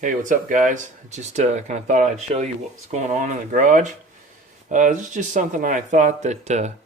Hey, what's up, guys? Just kind of thought I'd show you what's going on in the garage. This is just something I thought that a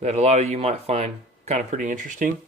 lot of you might find kind of pretty interesting.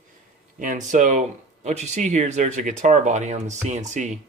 And so, what you see here is there's a guitar body on the CNC,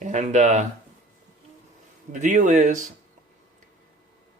and the deal is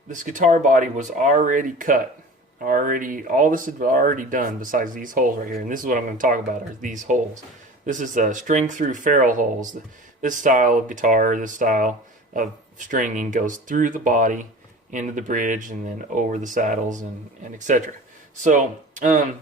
this guitar body was already cut. All this is already done. Besides these holes right here, and this is what I'm going to talk about: are these holes. This is string through ferrule holes. This style of guitar, this style of stringing goes through the body, into the bridge, and then over the saddles, and etc. So the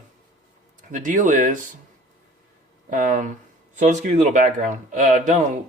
deal is, so I'll just give you a little background. I've done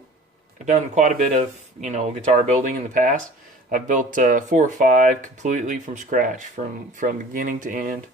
quite a bit of guitar building in the past. I've built 4 or 5 completely from scratch, from beginning to end,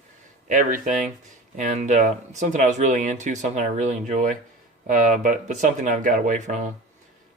everything, and something I was really into, something I really enjoy, but something I've got away from.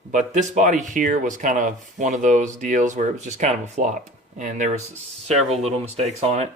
But this body here was kind of one of those deals where it was just kind of a flop, and there was several little mistakes on it,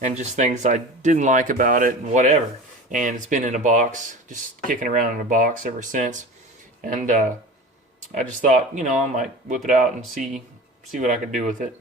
and just things I didn't like about it, and whatever. And it's been in a box, just kicking around in a box ever since. And I just thought, I might whip it out and see what I could do with it.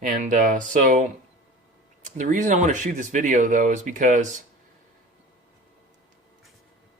And so the reason I want to shoot this video, though, is because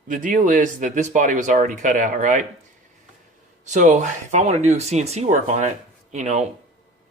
the deal is that this body was already cut out, right? So if I want to do CNC work on it,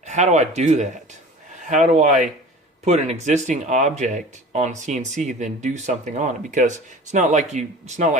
how do I do that? How do I put an existing object on CNC, then do something on it? Because it's not like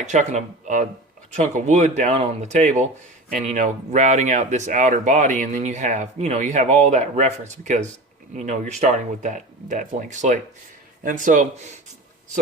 chucking a chunk of wood down on the table and routing out this outer body, and then you have all that reference, because you're starting with that blank slate. And so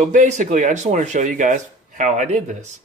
basically, I just want to show you guys how I did this.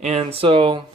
And so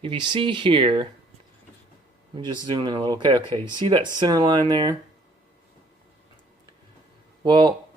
if you see here, let me just zoom in a little. Okay, you see that center line there? Well,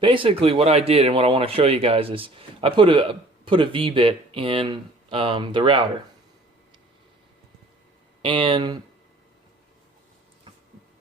basically what I did, and what I want to show you guys, is I put a V-bit in the router. And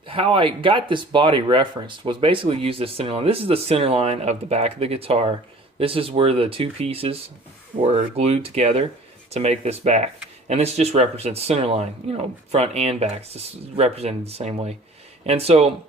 how I got this body referenced was basically use this center line. This is the center line of the back of the guitar. This is where the 2 pieces were glued together to make this back. And this just represents center line, front and back. This is represented the same way. And so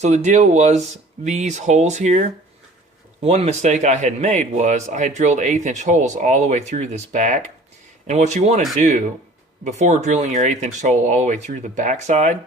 the deal was, these holes here, one mistake I had made was I had drilled 1/8-inch holes all the way through this back. And what you want to do before drilling your 1/8-inch hole all the way through the back side,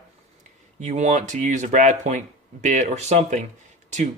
you want to use a brad point bit or something to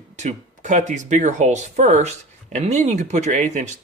cut these bigger holes first, and then you can put your 1/8-inch,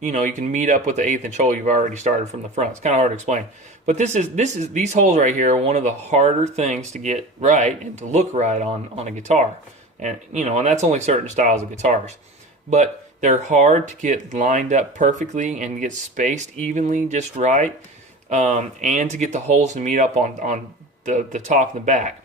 you can meet up with the 1/8-inch hole you've already started from the front. It's kind of hard to explain. But these holes right here are one of the harder things to get right and to look right on a guitar. And and that's only certain styles of guitars. But they're hard to get lined up perfectly and get spaced evenly just right, and to get the holes to meet up on the top and the back.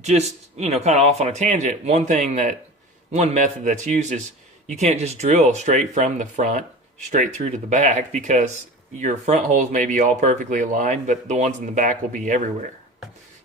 Just kind of off on a tangent, one method that's used is you can't just drill straight from the front straight through to the back, because your front holes may be all perfectly aligned, but the ones in the back will be everywhere.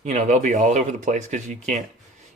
They'll be all over the place, because you can't,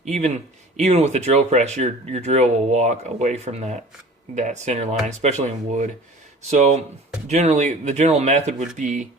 even with the drill press, your drill will walk away from that center line, especially in wood. So generally, the general method would be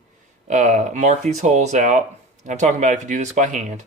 mark these holes out. I'm talking about if you do this by hand.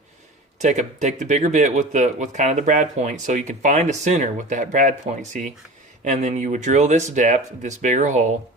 Take the bigger bit with kind of the brad point, so you can find a center with that brad point, see? And then you would drill this depth, this bigger hole.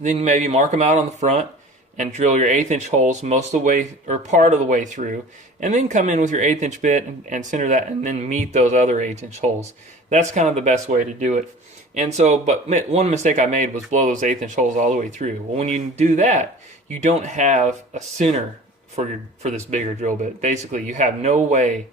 Then maybe mark them out on the front and drill your 1/8-inch holes most of the way, or part of the way through, and then come in with your 1/8-inch bit and center that, and then meet those other 1/8-inch holes. That's kind of the best way to do it. And so, but one mistake I made was blow those 1/8-inch holes all the way through. Well, when you do that, you don't have a center for this bigger drill bit. Basically, you have no way,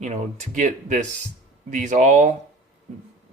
to get these all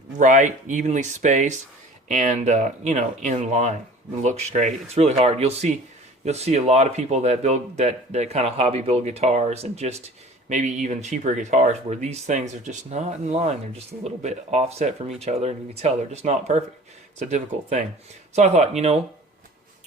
right, evenly spaced, and in line, and look straight. It's really hard. You'll see a lot of people that build that kind of hobby build guitars, and just maybe even cheaper guitars, where these things are just not in line. They're just a little bit offset from each other, and you can tell they're just not perfect. It's a difficult thing. So I thought,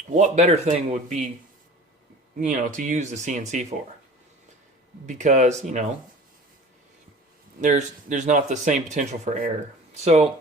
what better thing would be to use the CNC for, because there's not the same potential for error. So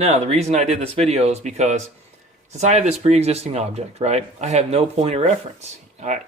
Now, the reason I did this video is because since I have this pre-existing object, right, I have no point of reference. I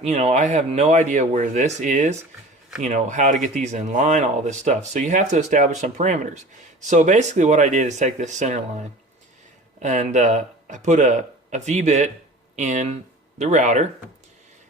have no idea where this is, how to get these in line, all this stuff. So you have to establish some parameters. So basically what I did is take this center line, and I put a V-bit in the router,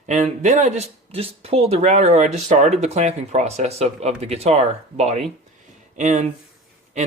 and then I just pulled the router, or I just started the clamping process of the guitar body, and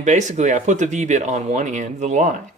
basically I put the V-bit on one end of the line.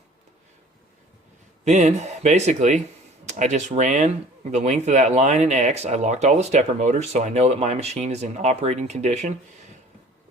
Then basically I just ran the length of that line in X. I locked all the stepper motors so I know that my machine is in operating condition.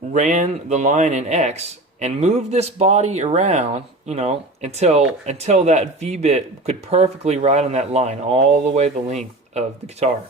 Ran the line in X and moved this body around, until that V-bit could perfectly ride on that line all the way the length of the guitar.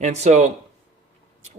And so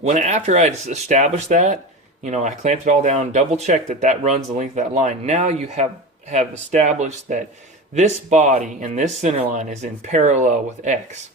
after I established that, I clamped it all down, double checked that runs the length of that line. Now you have established that this body and this center line is in parallel with X.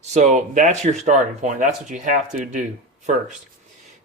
So that's your starting point. That's what you have to do first.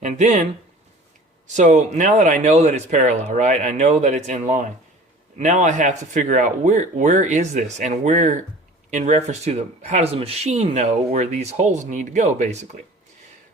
And then, so now that I know that it's parallel, right? I know that it's in line. Now I have to figure out where is this, and where, in reference to how does the machine know where these holes need to go, basically.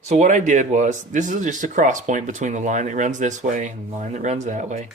So what I did was, this is just a cross point between the line that runs this way and the line that runs that way,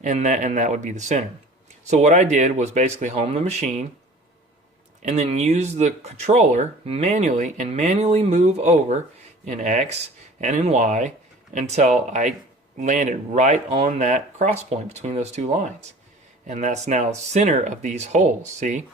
and that would be the center. So what I did was basically home the machine, and then use the controller manually move over in X and in Y until I landed right on that cross point between those two lines. And that's now the center of these holes, see?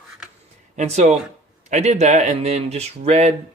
And so I did that, and then just read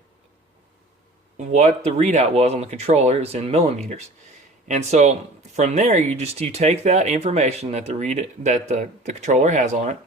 what the readout was on the controller. It was in millimeters. And so from there, you take that information that the controller has on it,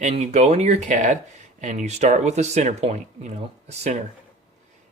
and you go into your CAD, and you start with a center point, a center.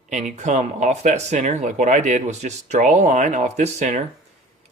And you come off that center, like what I did was just draw a line off this center,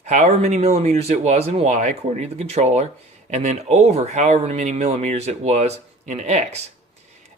however many millimeters it was in Y, according to the controller, and then over however many millimeters it was in X.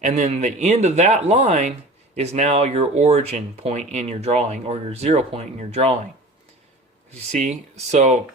And then the end of that line is now your origin point in your drawing, or your 0 point in your drawing. You see? So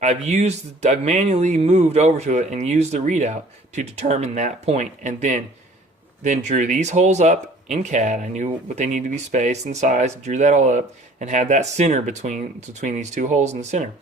I've manually moved over to it and used the readout to determine that point, and then drew these holes up in CAD. I knew what they needed to be spaced and sized, drew that all up, and had that center between these two holes in the center.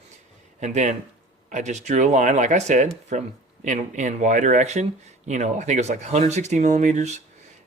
And then I just drew a line, like I said, from in Y direction. I think it was like 160 millimeters,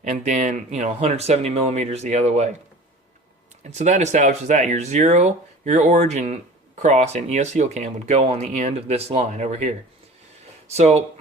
and then 170 millimeters the other way. And so that establishes that your origin cross in EOS HeelCam would go on the end of this line over here. So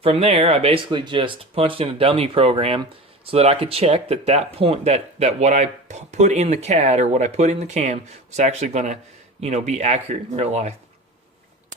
from there, I basically just punched in a dummy program so that I could check that point, that what I put in the CAD, or what I put in the cam, was actually going to be accurate in real life.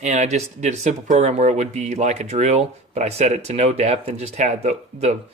And I just did a simple program where it would be like a drill, but I set it to no depth and just had the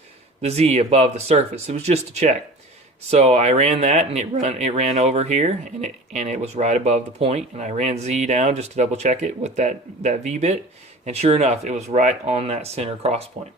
Z above the surface. It was just to check. So I ran that, and it ran over here, and it was right above the point. And I ran Z down just to double check it with that V-bit, and sure enough, it was right on that center cross point.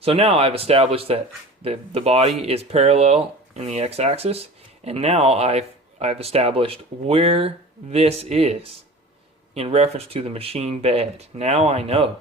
So now I've established that the body is parallel in the x-axis, and now I've established where this is in reference to the machine bed. Now I know,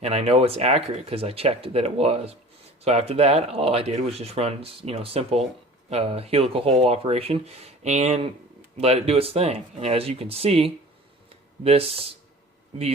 and I know it's accurate because I checked that it was. So after that, all I did was just run simple helical hole operation and let it do its thing. And as you can see, these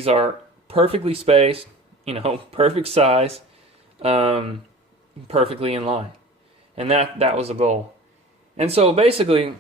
are perfectly spaced, perfect size, perfectly in line. And that was the goal. And so basically,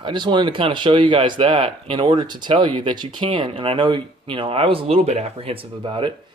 I just wanted to kind of show you guys that in order to tell you that you can, and I know, I was a little bit apprehensive about it,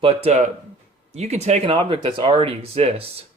but you can take an object that's already exists,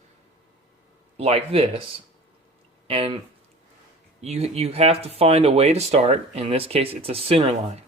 like this, and you have to find a way to start. In this case, it's a center line.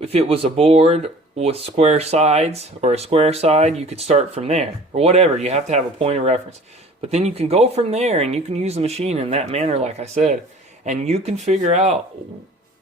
If it was a board with square sides or a square side, you could start from there, or whatever. You have to have a point of reference. But then you can go from there, and you can use the machine in that manner, like I said, and you can figure out,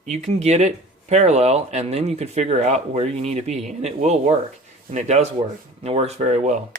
you can get it parallel, and then you can figure out where you need to be, and it will work, and it does work, and it works very well.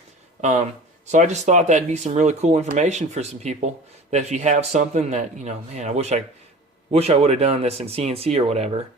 So I just thought that'd be some really cool information for some people, that if you have something that, man, I wish I would have done this in CNC or whatever,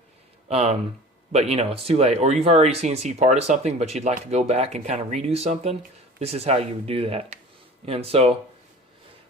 but you know, it's too late. Or you've already CNC part of something, but you'd like to go back and kind of redo something. This is how you would do that. And so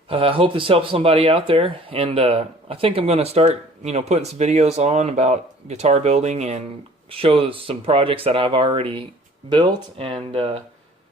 I hope this helps somebody out there. And I think I'm going to start, you know, putting some videos on about guitar building and show some projects that I've already built and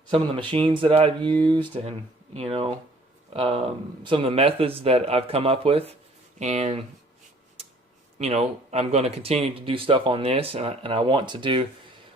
some of the machines that I've used, and you know, some of the methods that I've come up with. And you know, I'm going to continue to do stuff on this, and I want to do,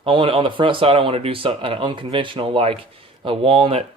on the front side, I want to do an unconventional, like a walnut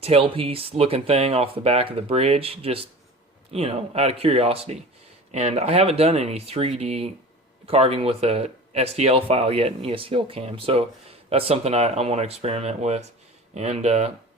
tailpiece looking thing off the back of the bridge, just, you know, out of curiosity. And I haven't done any 3D carving with a STL file yet in ESTL Cam, so that's something I want to experiment with. And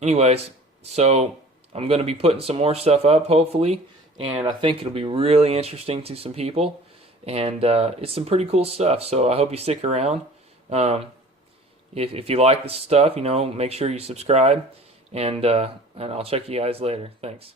anyways, so I'm going to be putting some more stuff up, hopefully, and I think it'll be really interesting to some people. And it's some pretty cool stuff, so I hope you stick around. If you like this stuff, you know, make sure you subscribe, and I'll check you guys later. Thanks.